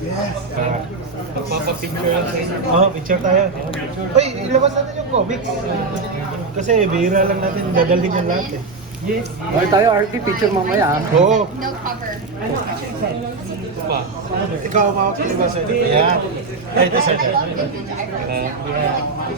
Yes. Magpapapicture lang sa inyo. Oh, picture tayo. Uy, ilabas natin yung comics. Kasi bihira lang natin dadalhin yung lahat eh. Yes. Okay tayo, RT, picture mamaya. Oo. No cover. Pa. Ikaw mawag sa iba sir. Ayan. Ay, ito sir. I love vintage Irish.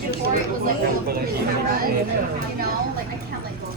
Before it was like a little bit you know, like I can't let go.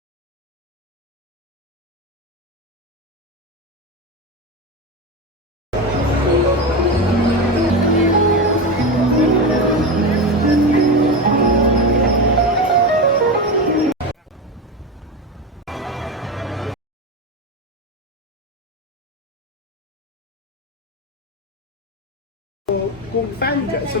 Kung fan ka, so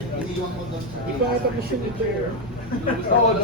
di pa tapos yung ito eh. Oo,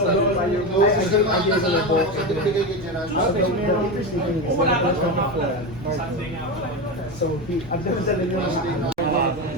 so,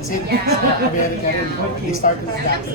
Sid, America rin. They started with that.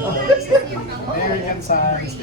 American science.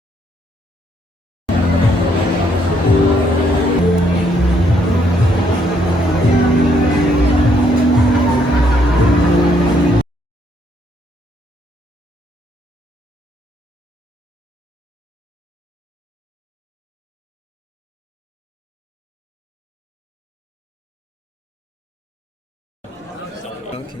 Okay.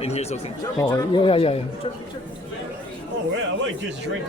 And here's okay. Okay, yeah. Oh, yeah, I like just drink.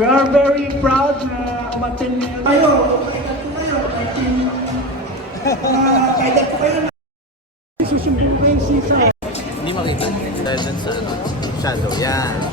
We are very proud na umattend ngayon. Tayo, kailan po kayo susumbong ko yung sisa. Hindi makita dahil dun sa shadow. Yan.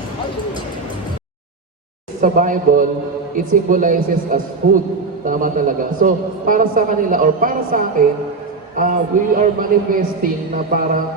Sa Bible, it symbolizes as food. Tama talaga. So, para sa kanila or para sa akin, we are manifesting na para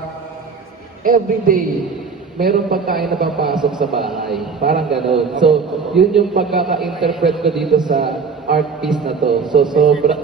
everyday meron pagkain na papasok sa bahay. Parang gano'n. So, yun yung pagkaka-interpret ko dito sa art piece na to. So,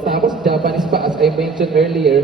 tapos Japanese pa, as I mentioned earlier,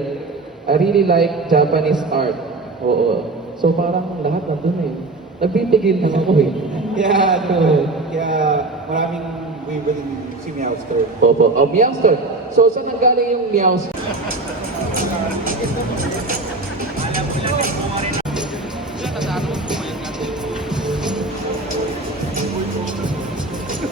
I really like Japanese art. Oo. So, parang lahat nandun eh. Napitigil na ako eh. Kaya maraming wibbling si Meowster. Opo. Oh, Meowster. So, saan nanggaling yung Meowster?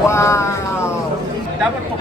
Wow! Dapat po.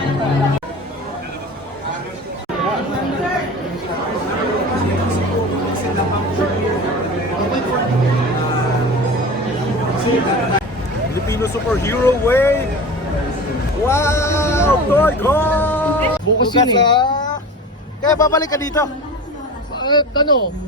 Filipino superhero way! Wow! Toy Con! Bukas yun eh. Kaya babalik ka dito.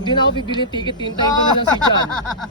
Hindi na ako bibili ng ticket, hintayin ko na lang si Jan.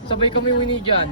Sabay kami wini dyan.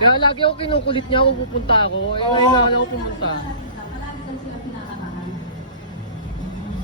Kaya lagi ako kinukulit niya ako pupunta ako. Ngayon ako pumunta.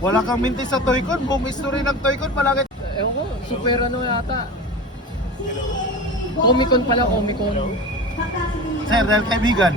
Wala kang mintis sa Toy-Con, buong history ng Toy-Con palagi. Ewan ko, super yata. Comic-Con pala, Comic-Con. Sir, dahil kaibigan.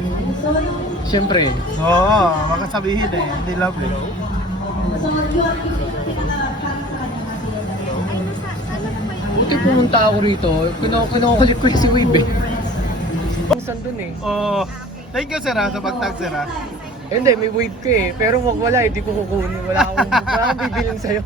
Siyempre. Oo, makasabihin eh, hindi love eh. Buti pumunta ako rito, kinukulit ko yung si Wave eh. Minsan dun eh. Oh, thank you sir sa pagtag sir. Hindi, may weight ka eh. Pero wag wala, hindi ko kukunin. Wala akong bibilin sa'yo.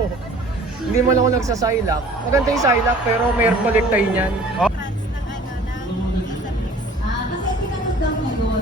Hindi man ako nagsa-Silak. Maganda yung Silak, pero mayroon kolektahin yan.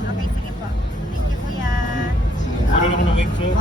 Okay, sige po. Thank you, kuya. Ano lang ng wave, sir?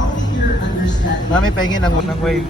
Mami, pahingin ng wave.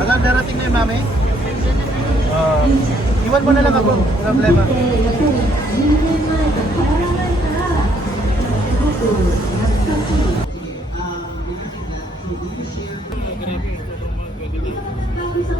Alam, darating na yung mami? Iwan mo na lang ako. Wala problema.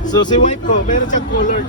So si wife ko, meron siyang cooler.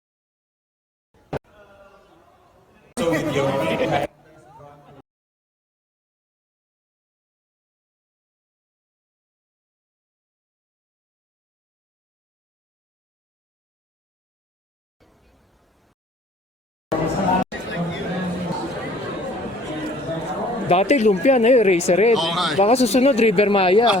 Dati lumpia na yun, Eraser Red. Oo nga eh. Baka susunod, River Maya.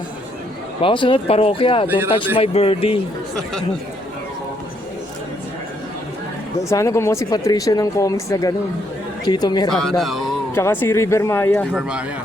Baka susunod, Parokya. Don't touch my birdie. Sana gumawa si Patricia ng comics na gano'n. Chito Miranda. Sana, oo. Tsaka si River Maya. River Maya.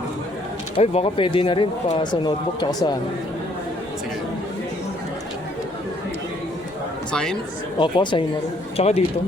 Ay, baka pwede na rin pa sa notebook tsaka sa... Sige. Sign? Opo, sign na rin. Tsaka dito.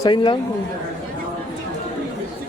Sign lang.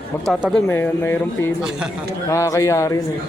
Magtatagal, mayroong pila. Nakakaya rin eh.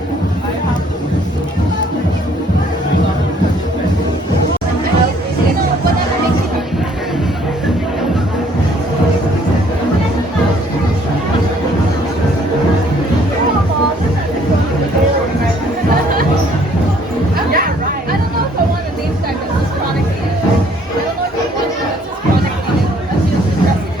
I don't know if I want a name tag that says chronic healing. I don't know if I want that says chronic healing. That's just disgusting.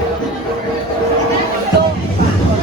So,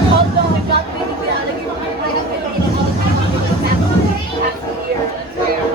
although I got really reality, I don't really know how to half a year. That's rare.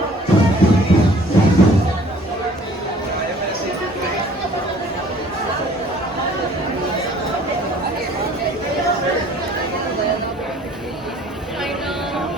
I know.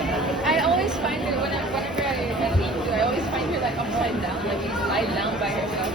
I always find her whenever I meet her, I always find her like upside down, like she's lied down by herself.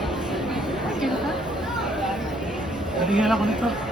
Pwede nga ako nito.